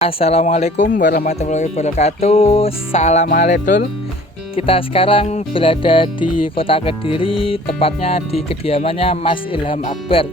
Assalamualaikum warahmatullahi wabarakatuh. Salam aletul. Kita sekarang berada di kota Kediri, tepatnya di kediamannya Mas Ilham Akbar.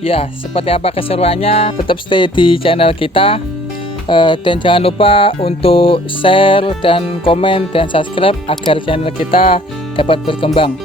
Ya, seperti apa keseruannya, tetap stay di channel kita. Dan jangan lupa untuk share dan komen dan subscribe agar channel kita dapat berkembang.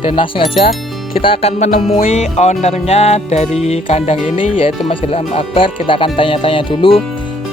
Dan langsung aja kita akan menemui ownernya dari kandang ini, yaitu Mas Ilham Akbar. Kita akan tanya-tanya dulu.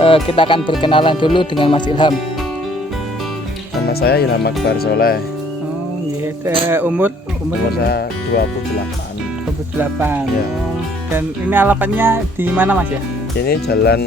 Kita akan berkenalan dulu dengan Mas Ilham. Nama saya Ilham Akbar Soleh. Oh iya, umur saya 28. 28. Ya. Oh, dan ini alamatnya di mana Mas ya? Ini Jalan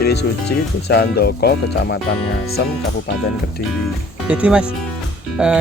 Kiri Suci, Desa Andoko, Kecamatan Ngasem, Kabupaten Kediri. Jadi Mas,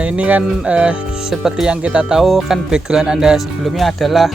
ini kan seperti yang kita tahu kan background Anda sebelumnya adalah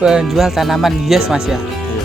penjual tanaman hias Mas ya. Iya.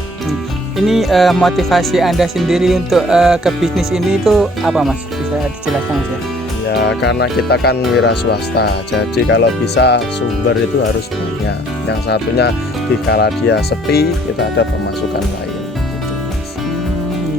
Ini motivasi Anda sendiri untuk ke bisnis ini itu apa Mas? Bisa dijelaskan Mas ya? Ya karena kita kan wira swasta, jadi kalau bisa sumber itu harus banyak. Yang satunya dikala dia sepi, kita ada pemasukan lain. Gitu, Mas.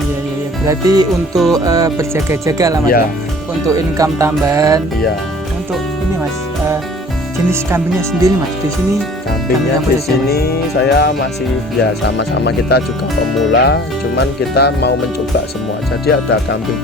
Iya. Berarti untuk berjaga-jaga lah Mas Ya. Untuk income tambahan. Iya. Untuk ini Mas, jenis kambingnya sendiri Mas di sini. Kambingnya di sini saya masih ya sama-sama kita juga pemula, cuman kita mau mencoba semua. Jadi ada kambing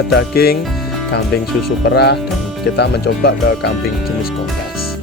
pedaging, kambing susu perah, dan kita mencoba ke kambing jenis kontes.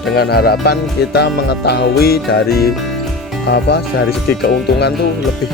Dengan harapan kita mengetahui dari segi keuntungan tuh lebih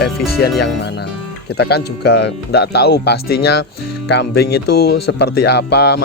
efisien yang mana. Kita kan juga tidak tahu pastinya kambing itu seperti apa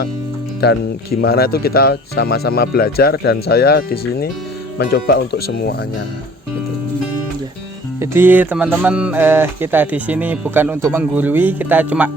dan gimana, itu kita sama-sama belajar, dan saya di sini mencoba untuk semuanya gitu. Jadi teman-teman, kita di sini bukan untuk menggurui, kita cuma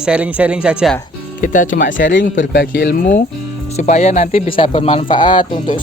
sharing-sharing saja. Kita cuma sharing, berbagi ilmu supaya nanti bisa bermanfaat untuk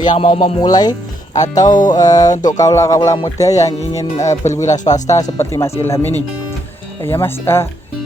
yang mau memulai atau untuk kaula-kaula muda yang ingin berwira swasta seperti Mas Ilham ini. Ya Mas,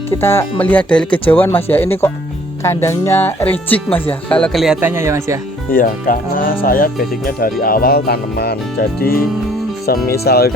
kita melihat dari kejauhan Mas ya, ini kok kandangnya rigid Mas ya, kalau kelihatannya ya Mas ya. Iya, karena saya basicnya dari awal tanaman. Jadi semisal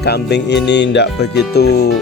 kambing ini tidak begitu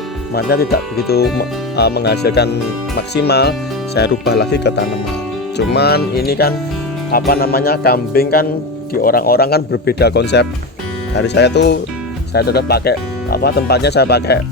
menghasilkan maksimal, saya rubah lagi ke tanaman. Cuman ini kan kambing kan di orang-orang kan berbeda konsep. Dari saya tetap pakai tempatnya saya pakai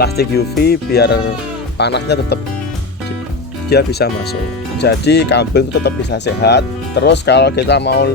plastik UV biar panasnya tetap dia bisa masuk. Jadi kambing itu tetap bisa sehat. Terus kalau kita mau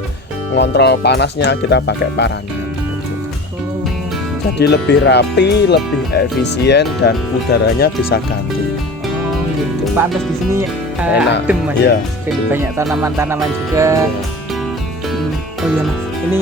ngontrol panasnya, kita pakai paranan. Jadi lebih rapi, lebih efisien, dan udaranya bisa ganti. Gitu. Panas di sini enak, adem Mas. Iya. Banyak tanaman-tanaman juga. Iya. Oh iya Mas, ini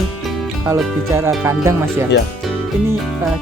kalau bicara kandang Mas ya. Iya. Ini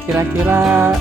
kira-kira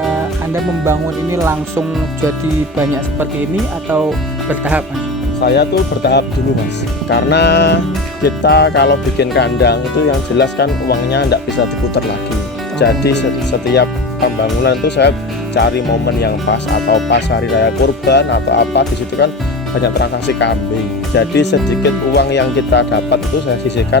Anda membangun ini langsung jadi banyak seperti ini atau bertahap Mas? Saya tuh bertahap dulu Mas, karena kita kalau bikin kandang itu yang jelas kan uangnya tidak bisa diputar lagi. Jadi setiap pembangunan itu saya cari momen yang pas, atau pas hari raya kurban atau apa, di situ kan banyak transaksi kambing. Jadi sedikit uang yang kita dapat itu saya sisihkan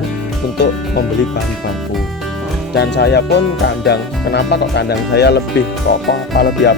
untuk membeli bahan baku. Dan saya pun kenapa kok kandang saya lebih kokoh lebih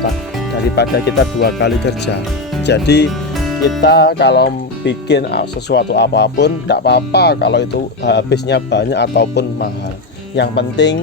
daripada kita 2 kali kerja. Jadi kita kalau bikin sesuatu apapun tidak apa-apa kalau itu habisnya banyak ataupun mahal. Yang penting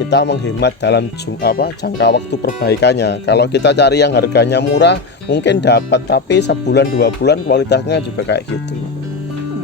kita menghemat dalam jangka waktu perbaikannya. Kalau kita cari yang harganya murah mungkin dapat, tapi sebulan 2 bulan kualitasnya juga kayak gitu.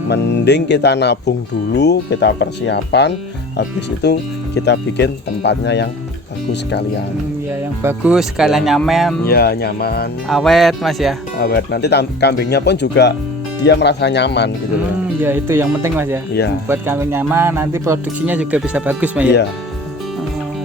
Mending kita nabung dulu, kita persiapan, habis itu kita bikin tempatnya yang bagus sekalian. Ya, yang bagus, sekalian nyaman. Ya, nyaman. Awet Mas ya. Awet. Nanti kambingnya pun juga dia merasa nyaman gitu ya. Ya itu yang penting Mas ya. Iya. Buat kambing nyaman, nanti produksinya juga bisa bagus Mas ya. Iya.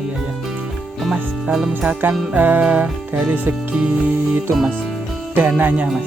Iya. Oh, Mas, kalau misalkan dari segi itu Mas, dananya Mas,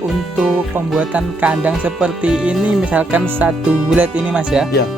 untuk pembuatan kandang seperti ini, misalkan 1 bulat ini Mas ya. Iya.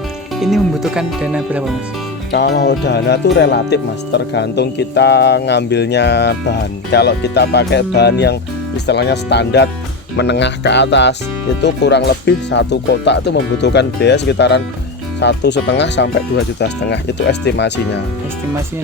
Ini membutuhkan dana berapa Mas? Kalau dana tuh relatif Mas, tergantung kita ngambilnya bahan. Kalau kita pakai bahan yang istilahnya standar menengah ke atas, itu kurang lebih 1 kotak itu membutuhkan biaya sekitaran 1,5 sampai 2,5 juta itu estimasinya.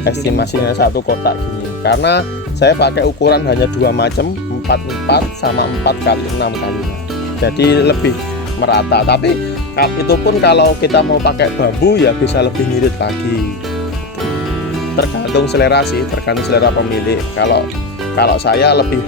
Estimasinya satu kotak gini. Karena saya pakai ukuran hanya 2 macam, 4x4 sama 4x6x5. Jadi lebih merata. Tapi itu pun kalau kita mau pakai bambu ya bisa lebih ngirit lagi. Tergantung selera sih, tergantung selera pemilik. Kalau saya lebih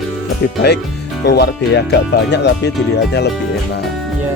baik keluar biaya agak banyak tapi dilihatnya lebih enak. Iya.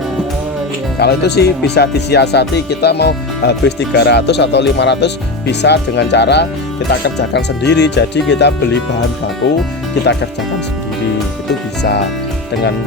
Kalau itu sih bisa disiasati, kita mau habis 300 atau 500 bisa dengan cara kita kerjakan sendiri. Jadi kita beli bahan baku, kita kerjakan sendiri. Itu bisa dengan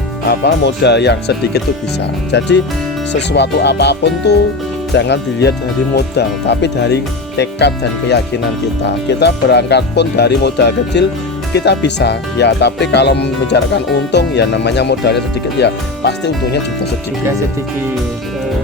modal yang sedikit tuh bisa. Jadi sesuatu apapun tuh jangan dilihat dari modal, tapi dari tekad dan keyakinan kita. Kita berangkat pun dari modal kecil kita bisa ya, tapi kalau membicarakan untung ya namanya modalnya sedikit ya pasti untungnya juga sedikit.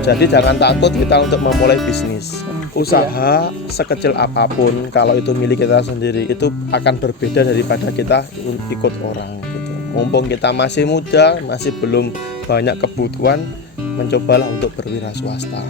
Jadi jangan takut kita untuk memulai bisnis. Usaha sekecil apapun kalau itu milik kita sendiri itu akan berbeda daripada kita ikut orang gitu. Mumpung kita masih muda, masih belum banyak kebutuhan, mencobalah untuk berwira swasta.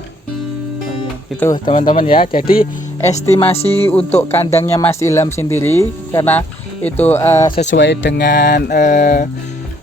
Itu teman-teman ya. Jadi estimasi untuk kandangnya Mas Ilham sendiri karena itu sesuai dengan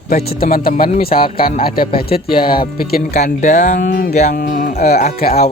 budget teman-teman. Misalkan ada budget ya bikin kandang yang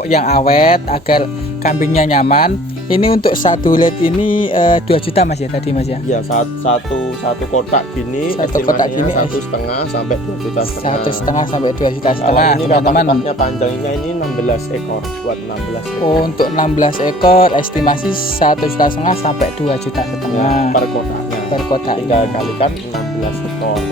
yang awet agar kambingnya nyaman. Ini untuk satu led ini 2 juta Mas ya tadi Mas ya? Ya satu kotak gini. Satu kotak gini 1,5 sampai 2,5 juta. 1,5 sampai 2,5 juta Ini teman-teman. kotaknya panjangnya ini 16 ekor buat 16 ekor. Oh, untuk 16 ekor estimasi 1,5 juta sampai 2,5 juta Ya, per kotaknya. per kotak. Tinggal kalikan 16 ekor.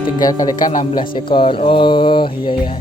Tinggal kalikan 16 ekor. Oh iya ya.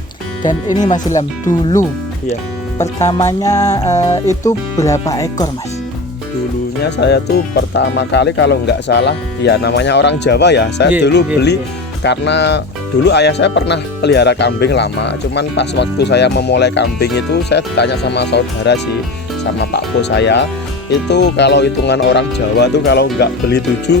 Dan ini Mas Ilham dulu. Iya. Pertamanya itu berapa ekor Mas? Dulunya saya tuh pertama kali kalau nggak salah ya namanya orang Jawa ya. Saya dulu beli karena dulu ayah saya pernah pelihara kambing lama. Cuman pas waktu saya memulai kambing itu saya ditanya sama saudara sih, sama Pak Bos saya. Itu kalau hitungan orang Jawa tuh kalau nggak beli 7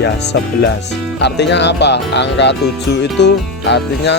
ya 11. Artinya apa? Angka 7 itu artinya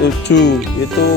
7 itu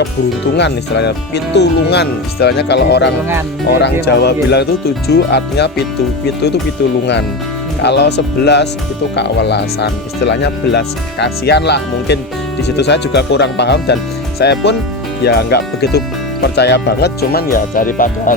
keberuntungan istilahnya, pitulungan istilahnya. Kalau orang Jawa bilang itu 7 artinya pitu itu pitulungan. Kalau 11 itu kawelasan, istilahnya belas kasihan lah. Mungkin di situ saya juga kurang paham dan saya pun ya nggak begitu percaya banget. Cuman ya daripada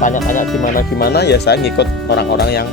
tanya-tanya gimana ya saya ngikut orang-orang yang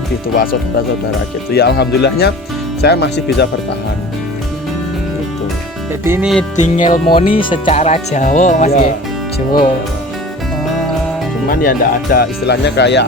lebih tua, saudara-saudara gitu. Ya alhamdulillahnya saya masih bisa bertahan. Jadi ini dingelmoni secara Jawa Mas ya. Jawa. Cuman ya enggak ada istilahnya kayak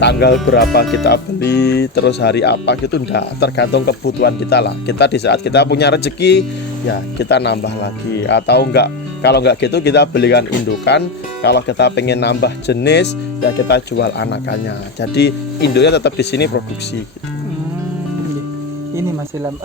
tanggal berapa kita beli terus hari apa gitu, enggak, tergantung kebutuhan kita lah. Kita di saat kita punya rezeki ya kita nambah lagi atau enggak. Kalau enggak gitu kita belikan indukan. Kalau kita pengen nambah jenis ya kita jual anakannya. Jadi induknya tetap di sini produksi gitu. Ini Mas Ilham.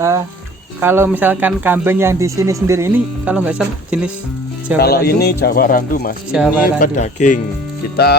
Kalau misalkan kambing yang di sini sendiri ini kalau nggak salah jenis Jawa Kalau Randu. ini Jawa Randu Mas, Jawa ini Randu. pedaging. Kita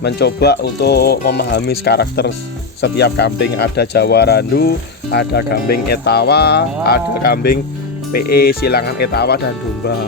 mencoba untuk memahami karakter setiap kambing. Ada Jawa Randu, ada kambing Etawa, ada kambing PE silangan Etawa dan domba.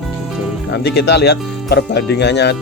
Gitu. Nanti kita lihat perbandingannya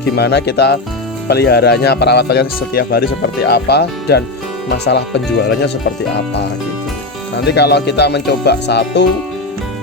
gimana kita peliharanya, perawatannya setiap hari seperti apa dan masalah penjualannya seperti apa gitu. Nanti kalau kita mencoba satu,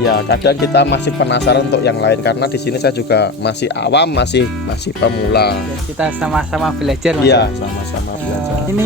ya kadang kita masih penasaran untuk yang lain karena di sini saya juga masih awam, masih pemula. Kita sama-sama belajar Mas. Iya, sama-sama belajar. Ini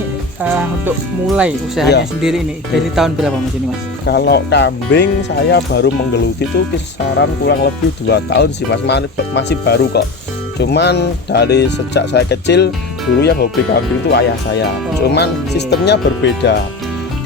untuk mulai usahanya sendiri ini dari tahun berapa Mas ini Mas? Kalau kambing saya baru menggeluti itu kisaran kurang lebih 2 tahun sih Mas, masih baru kok. Cuman dari sejak saya kecil dulu yang hobi kambing itu ayah saya. Cuman sistemnya berbeda.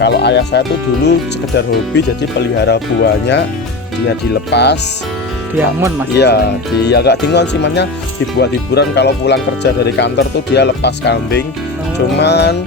Kalau ayah saya tuh dulu sekedar hobi, jadi pelihara buahnya dia dilepas. Diamun Mas. Iya, dia agak tinggal sih makanya dibuat hiburan kalau pulang kerja dari kantor tuh dia lepas kambing. Cuman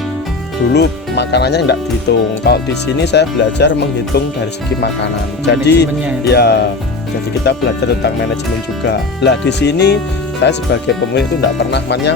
dulu makanannya enggak dihitung. Kalau di sini saya belajar menghitung dari segi makanan. Jadi ya, jadi kita belajar tentang manajemen juga. Lah di sini saya sebagai pemilik itu enggak pernah namanya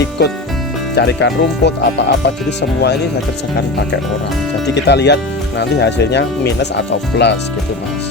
ikut carikan rumput apa-apa, jadi semua ini saya kerjakan pakai orang. Jadi kita lihat nanti hasilnya minus atau plus gitu Mas.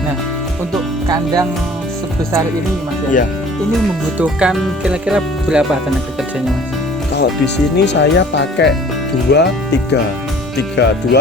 Nah untuk kandang sebesar ini Mas ya. Iya. Ini membutuhkan kira-kira berapa tenaga kerjanya Mas? Kalau di sini saya pakai 2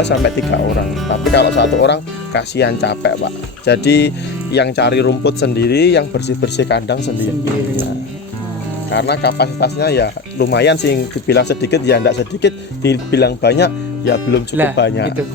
sampai 3 orang. Tapi kalau 1 orang kasihan capek Pak. Jadi yang cari rumput sendiri, yang bersih-bersih kandang sendiri. Ya. Karena kapasitasnya ya lumayan sih, dibilang sedikit ya enggak sedikit, dibilang banyak ya belum cukup banyak. Gitu.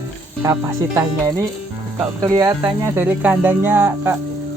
Kapasitasnya ini kalau kelihatannya dari kandangnya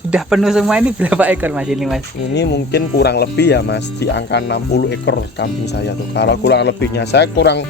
sudah penuh semua, ini berapa ekor Mas ini Mas? Ini mungkin kurang lebih ya Mas, di angka 60 ekor kambing saya tuh. Kalau kurang lebihnya saya kurang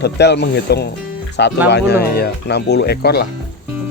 detail menghitung satuannya 60. ya, 60 ekor lah.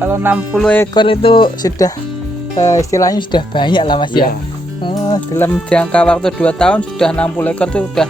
Kalau 60 ekor itu sudah istilahnya sudah banyak lah Mas ya. Dalam jangka waktu 2 tahun sudah 60 ekor itu sudah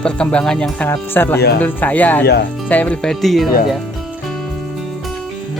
perkembangan yang sangat besar lah menurut saya. Saya pribadi gitu Mas ya.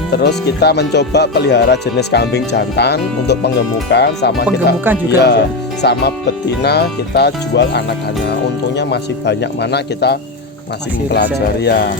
Terus kita mencoba pelihara jenis kambing jantan untuk penggemukan, sama penggemukan kita juga ya. Sama betina kita jual anakannya. Untungnya masih banyak, mana kita masih mempelajari ya.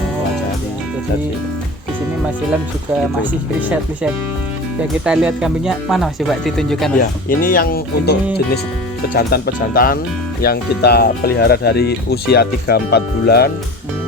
Jadi di sini Mas Ilham juga masih riset. Ya kita lihat kambingnya mana Mas, Pak ditunjukkan Mas. Ya, ini yang untuk jenis pejantan yang kita pelihara dari usia 3-4 bulan.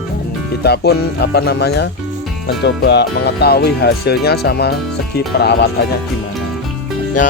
Dan kita pun mencoba mengetahui hasilnya sama segi perawatannya gimana. Maksudnya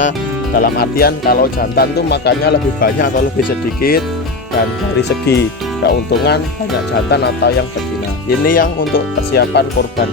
dalam artian kalau jantan tuh makannya lebih banyak atau lebih sedikit, dan dari segi keuntungan banyak jantan atau yang betina. Ini yang untuk persiapan kurban.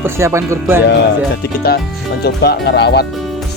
Persiapan kurban ya, Mas ya. jadi kita mencoba ngerawat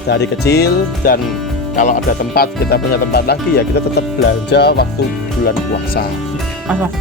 dari kecil, dan kalau ada tempat, kita punya tempat lagi ya kita tetap belanja waktu bulan puasa. Mas,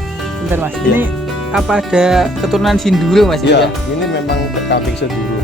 bentar Mas. Ini apa ada keturunan Sinduro Mas ya? Ini memang kambing Sinduro.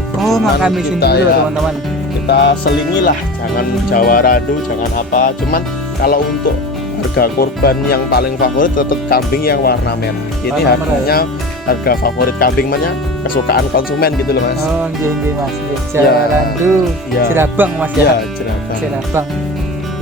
Kambing Sinduro teman-teman. Kita selingilah, jangan Jawa Randu, jangan apa. Cuman kalau untuk harga kurban yang paling favorit tetap kambing yang warna merah. Ini harganya harga favorit kambing, kesukaan konsumen gitu loh Mas. Oh iya Mas, Jawa Randu, Jerabang Mas ya. Jerabang.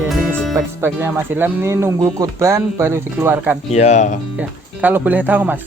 Ya, ini spek-speknya Mas Ilham ini nunggu kurban baru dikeluarkan. Ya. Kalau boleh tahu Mas,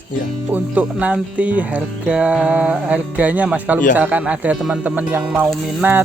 untuk nanti harganya Mas, kalau misalkan ada teman-teman yang mau minat,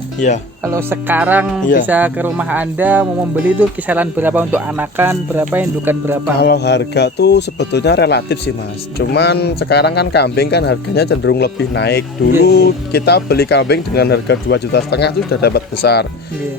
kalau sekarang bisa ke rumah Anda mau membeli itu kisaran berapa untuk anakan, berapa indukan berapa? Kalau harga tuh sebetulnya relatif sih Mas. Cuman sekarang kan kambing kan harganya cenderung lebih naik. Dulu kita beli kambing dengan harga 2,5 juta itu sudah dapat besar.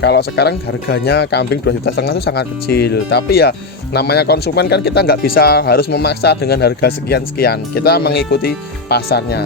Kalau sekarang harganya kambing 2,5 juta itu sangat kecil. Tapi ya namanya konsumen kan, kita nggak bisa harus memaksa dengan harga sekian-sekian. Kita mengikuti pasarnya.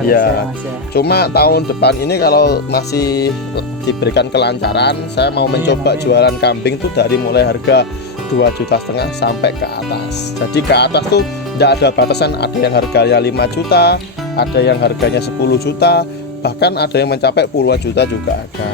Ya. Cuma tahun depan ini kalau masih diberikan kelancaran, saya mau mencoba jualan kambing tuh dari mulai harga 2,5 juta sampai ke atas. Jadi ke atas tuh tidak ada batasan, ada yang harganya 5 juta, ada yang harganya 10 juta, bahkan ada yang mencapai puluhan juta juga ada.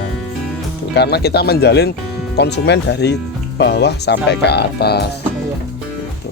Karena kita menjalin konsumen dari bawah sampai ke atas.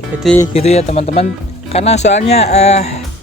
Jadi gitu ya teman-teman. Karena soalnya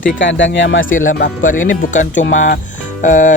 di kandangnya Mas Ilham Akbar ini bukan cuma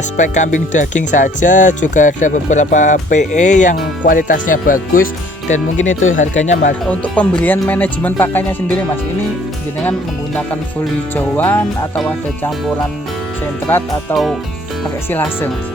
spek kambing daging saja, juga ada beberapa PE yang kualitasnya bagus dan mungkin itu harganya mahal. Untuk pembelian manajemen pakannya sendiri Mas, ini jenengan menggunakan full hijauan atau ada campuran sentrat atau pakai silase Mas?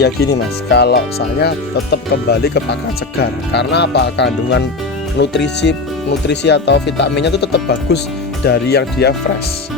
Ya gini Mas, kalau saya tetap kembali ke pakan segar. Karena apa? Kandungan nutrisi atau vitaminnya itu tetap bagus dari yang dia fresh.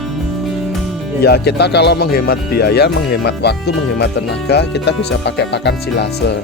Ya kita kalau menghemat biaya, menghemat waktu, menghemat tenaga, kita bisa pakai pakan silase.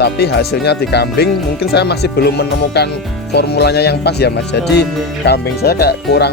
Tapi hasilnya di kambing mungkin saya masih belum menemukan formulanya yang pas ya Mas. Jadi kambing saya kayak kurang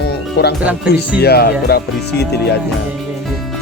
berisi kurang berisi dilihatnya.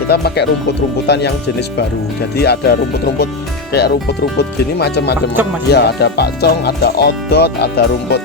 Kita pakai rumput-rumputan yang jenis baru. Jadi ada rumput-rumput kayak rumput-rumput gini macam-macam. Ada pakcong, ada odot, ada rumput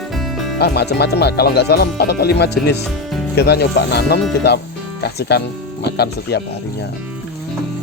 macam-macam lah. Kalau nggak salah 4 atau 5 jenis. Kita nyoba nanam, kita kasihkan makan setiap harinya.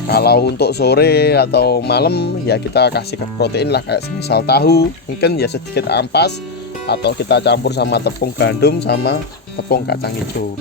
Kalau untuk sore atau malam ya kita kasih ke protein lah, kayak misal tahu, mungkin ya sedikit ampas, atau kita campur sama tepung gandum sama tepung kacang hijau.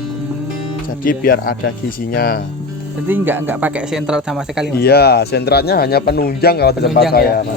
Jadi biar ada gizinya. Jadi nggak pakai sentral sama sekali Mas? Iya, sentralnya hanya penunjang kalau di tempat saya Mas.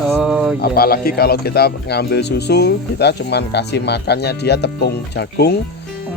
Apalagi kalau kita ngambil susu, kita cuman kasih makannya dia tepung jagung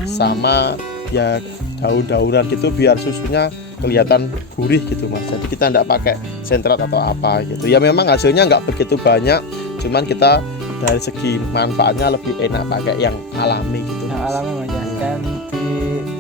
sama ya daun-daunan gitu, biar susunya kelihatan gurih gitu mas. Jadi kita tidak pakai sentrat atau apa gitu. Ya memang hasilnya nggak begitu banyak, cuman kita dari segi manfaatnya lebih enak pakai yang alami gitu. Yang alami mas ya. Dan di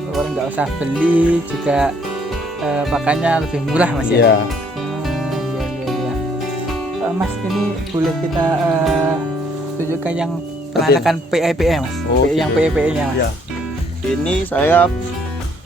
luar nggak usah beli juga, pakannya lebih murah mas ya. Iya. Iya. Mas ini boleh kita tunjukkan yang peranakan PE mas. Oh, yang PE-nya mas. Ya. Ini saya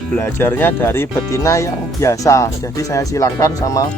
belajarnya dari betina yang biasa. Jadi saya silangkan sama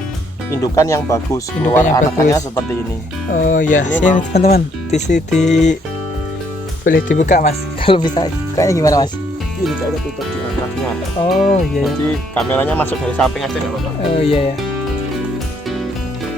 indukan yang bagus. Indukan Keluar yang anakannya bagus. seperti ini. Oh ya, Ini sini teman-teman. Boleh dibuka mas. Kalau bisa, kayaknya gimana mas? Ini saya tutup di anaknya. Oh iya. Jadi kameranya masuk dari samping aja nggak apa-apa. Oh iya ya.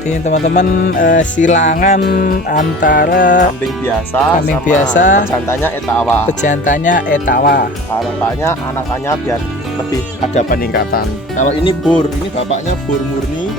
Ini teman-teman, silangan antara Kambing biasa Kambing sama biasa. pejantannya etawa. pejantannya etawa. Harapannya anakannya biar lebih ada peningkatan. Kalau ini bur, ini bapaknya bur murni.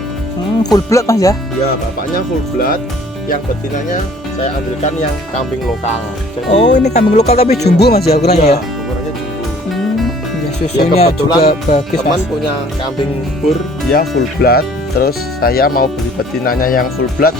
Full blood mas ya. Ya, bapaknya full blood. Yang betinanya saya ambilkan yang kambing lokal. Jadi, Oh ini kambing lokal tapi jumbo mas ya ukurannya ya. ukurannya jumbo. Ya susunya kebetulan juga bagus Teman mas. punya kambing bur, dia full blood. Terus saya mau beli betinanya yang full blood,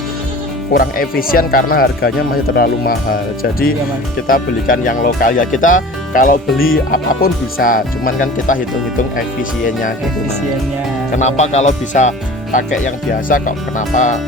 kurang efisien karena harganya masih terlalu mahal. Jadi Iya, Mas. kita belikan yang lokal ya. Kita kalau beli apapun bisa, cuman kan kita hitung-hitung efisiennya gitu, Mas. Efisiennya. Kenapa kalau bisa pakai yang biasa kok, kenapa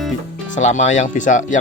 selama yang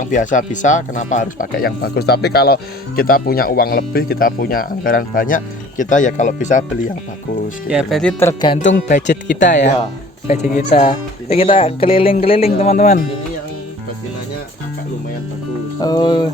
biasa bisa, kenapa harus pakai yang bagus? Tapi kalau kita punya uang lebih, kita punya anggaran banyak, kita ya kalau bisa beli yang bagus gitu. Ya berarti tergantung budget kita ya. Ya, Budget kita. ini Ya, kita yang- keliling-keliling ya, teman-teman. Ini yang betinanya agak lumayan bagus. Oh.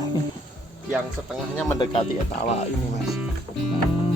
Yang setengahnya mendekati etawa ini mas.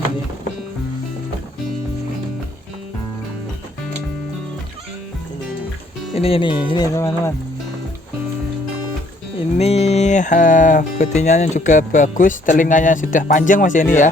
Iya. Ini teman-teman. Ini betinanya juga bagus, telinganya sudah panjang mas ya ini ya.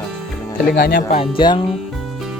Telinganya panjang,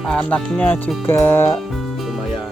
anaknya juga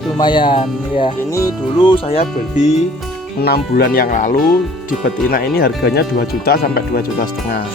lumayan ya. Ini dulu saya beli 6 bulan yang lalu di betina ini harganya 2 juta sampai 2 juta setengah.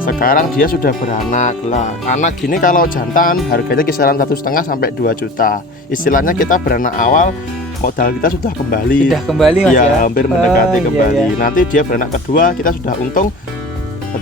Sekarang dia sudah beranak lah. Anak gini kalau jantan harganya kisaran 1,5 sampai 2 juta. Istilahnya kita beranak awal, modal kita sudah kembali. Sudah kembali mas Ya, ya. hampir mendekati iya, kembali. iya. Nanti dia beranak kedua, kita sudah untung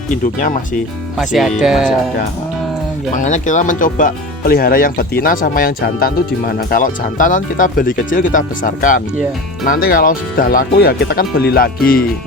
induknya masih Masih ada. ada. Ya. Makanya kita mencoba pelihara yang betina sama yang jantan tuh di mana. Kalau jantan kan kita beli kecil kita besarkan. Iya. Nanti kalau sudah laku ya kita kan beli lagi.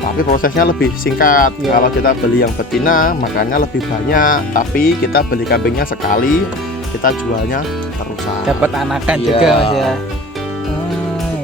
Tapi prosesnya lebih singkat. Ya. Kalau kita beli yang betina makannya lebih banyak. Tapi kita beli kambingnya sekali, kita jualnya terusan. Dapat anakan Iya. juga mas ya.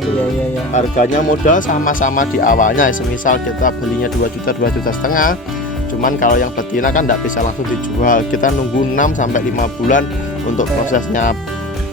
Iya. Harganya modal sama-sama di awalnya. Semisal kita belinya 2 juta, 2 juta setengah. Cuman kalau yang betina kan tidak bisa langsung dijual. Kita nunggu 6 sampai 5 bulan untuk prosesnya.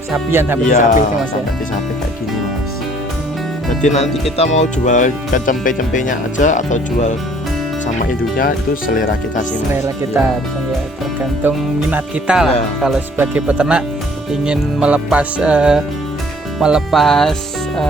Sapian sampai Iya, sapi itu mas ya. sampai disapit kayak gini mas. Jadi nanti kita mau jual ke cempe-cempenya aja atau jual sama induknya itu selera kita sih mas. Selera kita ya, tergantung minat kita lah. Iya. Kalau sebagai peternak ingin melepas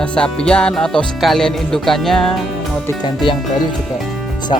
sapian atau sekalian indukannya mau diganti yang baru juga bisa.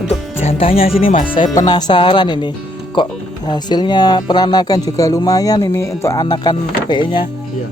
Untuk jantannya sini mas, saya penasaran ini kok hasilnya peranakan juga lumayan ini untuk anakan PE-nya. Iya.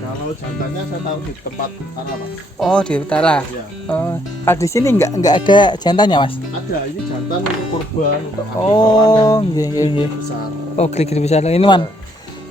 Kalau jantannya saya tahu di tempat utara mas. Oh di utara. Iya. Oh, kalau di sini nggak ada jantannya mas. Ada, ini jantan untuk kurban untuk kaki Oh, kawan iya. yang besar. Oh gede besar ini man.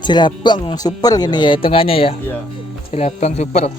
Jelabang super ini ya hitungannya ya. Iya. Jelabang super.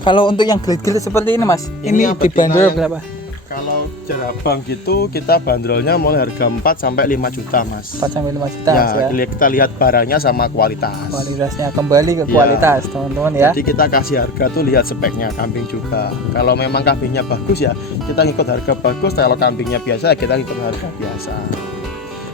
Kalau untuk yang gelit-gelit seperti ini mas, Ini ini yang betina dibanderol yang- berapa? Kalau jerabang gitu kita bandrolnya mulai harga 4 sampai 5 juta mas. 4 sampai 5 juta Ya, mas ya. kita lihat barangnya sama kualitas. Kualitasnya kembali ke Ya. kualitas teman-teman ya. Jadi kita kasih harga tuh lihat speknya kambing juga. Kalau memang kambingnya bagus ya kita ngikut harga bagus. Kalau kambingnya biasa ya kita ngikut harga biasa.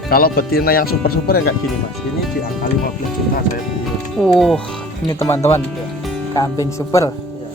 Kalau betina yang super-super ya kayak gini mas. Ini di angka 15 juta saya beli. Ini teman-teman kambing super. Iya.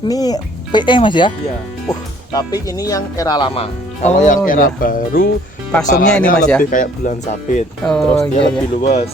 Ini PE mas ya. Iya. Tapi ini yang era lama. Kalau Oh, yang era iya. baru Pasungnya ini kepalanya mas ya. lebih kayak bulan sabit. Oh, Terus dia iya, lebih luas.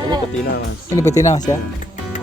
Ini betina mas. Ini betina mas ya.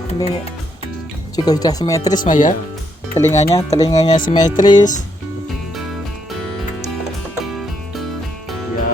Ini juga sudah simetris mas ya. Telinganya simetris. Dia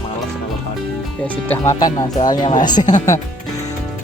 malas kalau pagi. Ya sudah makan mas soalnya mas.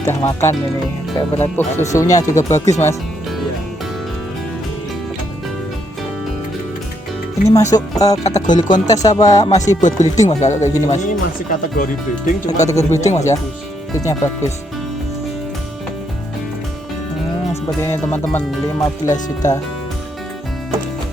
sudah makan ini. Kayak berat. Susunya juga bagus mas. Iya. Ini masuk kategori kontes apa masih buat breeding mas kalau kayak gini mas? Ini masih kategori breeding, cuma Kategori breeding mas ya? bagus. Breednya bagus. Seperti ini teman-teman, 15 juta.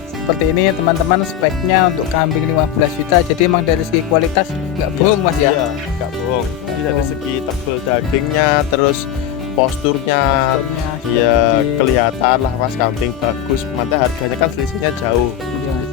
Seperti ini teman-teman speknya untuk kambing 15 juta. Jadi emang dari segi kualitas nggak bohong mas ya? Iya, nggak bohong. Jadi dari segi tebel dagingnya, terus posturnya, ya gede. kelihatan lah mas kambing bagus. Mantap, harganya kan selisihnya jauh. Iya, Mas.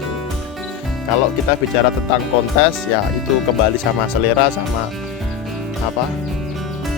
Kalau kita bicara tentang kontes, ya itu kembali sama selera, sama apa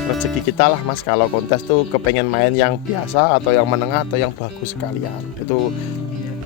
rezeki kita lah mas. Kalau kontes tuh kepengen main yang biasa atau yang menengah atau yang bagus sekalian, itu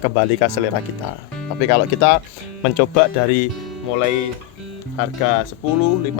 kembali ke selera kita. Tapi kalau kita mencoba dari mulai harga 10, 15,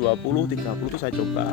20, 30 itu saya coba.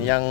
Yang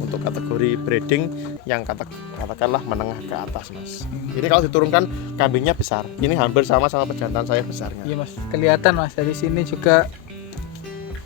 untuk kategori breeding yang katakanlah menengah ke atas mas. Ini kalau diturunkan kambingnya besar. Ini hampir sama pejantan saya besarnya. Iya mas, kelihatan mas dari sini juga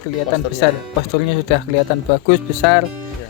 kelihatan Posturnya. besar. Posturnya sudah kelihatan bagus besar. Iya.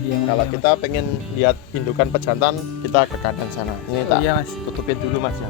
Iya, Kalau iya, kita pengen lihat indukan pejantan, kita ke kandang sana. Ini Mas. tak Iya mas. tutupin dulu mas ya.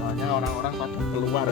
Soalnya orang-orang pada keluar.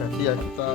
Jadi ya kita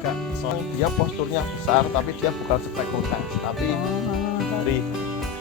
agak soalnya dia posturnya besar, tapi dia bukan spek kontes. Tapi dari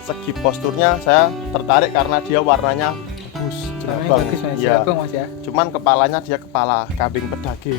segi posturnya saya tertarik karena dia warnanya bagus, jerabang. Bagus mas. Ya. Jerabang, mas ya. Cuman kepalanya dia kepala kambing pedaging.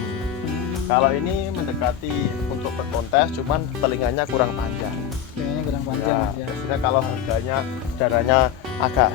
Kalau ini mendekati untuk berkontes, cuman telinganya kurang panjang. Kayaknya kurang panjang Ya, mas ya. biasanya kalau harganya darahnya agak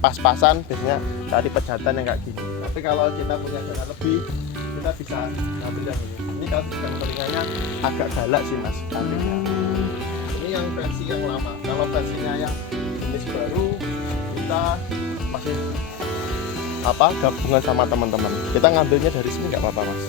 pas-pasan, biasanya cari pejantan yang kayak gini. Tapi kalau kita punya darah lebih, kita bisa ngambil yang ini. Ini kalau yang telinganya agak galak sih mas kambingnya. Ini yang versi yang lama. Kalau versinya yang jenis baru, kita masih gabungan sama teman-teman. Kita ngambilnya dari sini nggak apa-apa mas.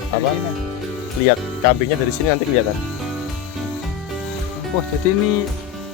Lihat kambingnya dari sini nanti kelihatan. Oh jadi ini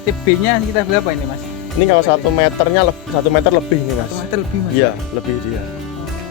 TB-nya kita berapa ini mas? Ini kalau 1 meternya 1 meter lebih nih mas. 1 meter lebih mas? Iya lebih dia.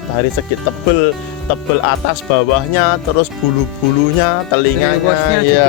Dari segi tebel atas bawahnya, terus bulu-bulunya, telinganya, Luasnya ya juga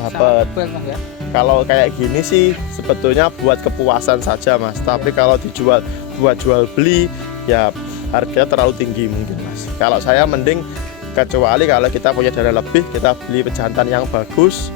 dapat. sangat tebal, mas ya. Kalau kayak gini sih sebetulnya buat kepuasan saja mas. Tapi kalau dijual buat jual beli, ya harganya terlalu tinggi mungkin mas. Kalau saya mending kecuali kalau kita punya dana lebih, kita beli pejantan yang bagus.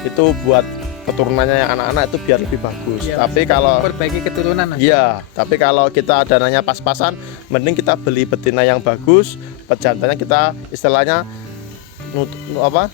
Itu buat keturunannya yang anak-anak itu biar lebih bagus. Iya, Tapi mas, kalau perbaiki keturunan mas. iya, tapi kalau kita dananya pas-pasan, mending kita beli betina yang bagus, pejantannya kita istilahnya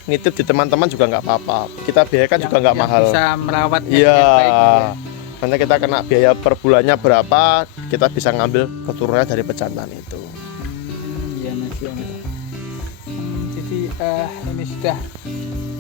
nitip di teman-teman juga nggak apa-apa. Kita biayakan juga nggak mahal. Bisa merawatnya Iya. dengan baik mas ya. Nanti kita kena biaya per bulannya berapa, kita bisa ngambil keturunannya dari pejantan itu. Iya mas, iya mas. Jadi ini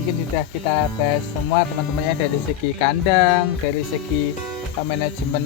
mungkin sudah kita bahas semua teman-temannya dari segi kandang, dari segi manajemen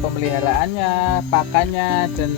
pemeliharaannya, pakannya, dan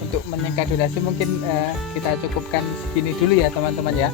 untuk menyingkat durasi mungkin kita cukupkan segini dulu ya teman-teman ya.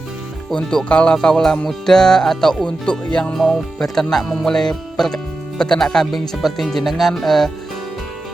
Untuk kalau kaula muda atau untuk yang mau beternak memulai peternak kambing seperti jenengan,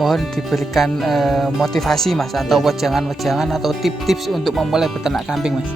mohon diberikan motivasi mas atau wejangan-wejangan atau tips-tips untuk memulai peternak kambing mas.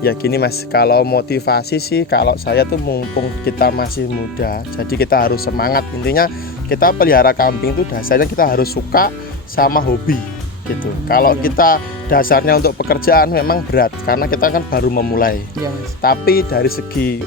Ya gini mas, kalau motivasi sih kalau saya tuh mumpung kita masih muda, jadi kita harus semangat. Intinya kita pelihara kambing tuh dasarnya kita harus suka sama hobi gitu. Kalau kita dasarnya untuk pekerjaan memang berat karena kita kan baru memulai. Iya mas. Tapi dari segi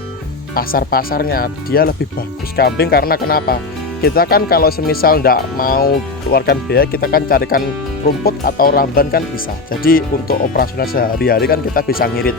pasarnya dia lebih bagus kambing karena kenapa? Kita kan kalau semisal ndak mau keluarkan biaya, kita kan carikan rumput atau ramban kan bisa. Jadi untuk operasional sehari-hari kan kita bisa ngirit.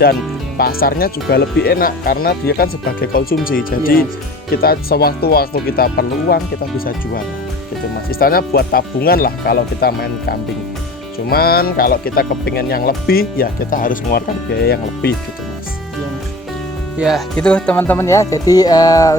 Dan pasarnya juga lebih enak karena dia kan sebagai konsumsi. Jadi kita sewaktu-waktu kita perlu uang, kita bisa jual gitu mas. Istilahnya buat tabungan lah kalau kita main kambing. Cuman kalau kita kepingin yang lebih, ya kita harus mengeluarkan biaya yang lebih gitu mas. Ya gitu teman-teman ya. Jadi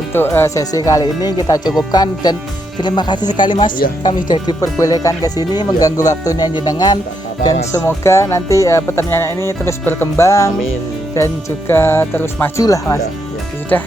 untuk sesi kali ini kita cukupkan dan terima kasih sekali mas. Kami sudah diperbolehkan ke sini mengganggu waktunya jenengan. Dan semoga nanti pertanian ini terus berkembang. Amin. Dan juga terus maju lah mas. Ya. Sudah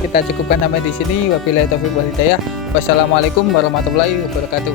kita cukupkan sampai di sini. Wabillahi taufiq wal hidayah. Wassalamualaikum warahmatullahi wabarakatuh.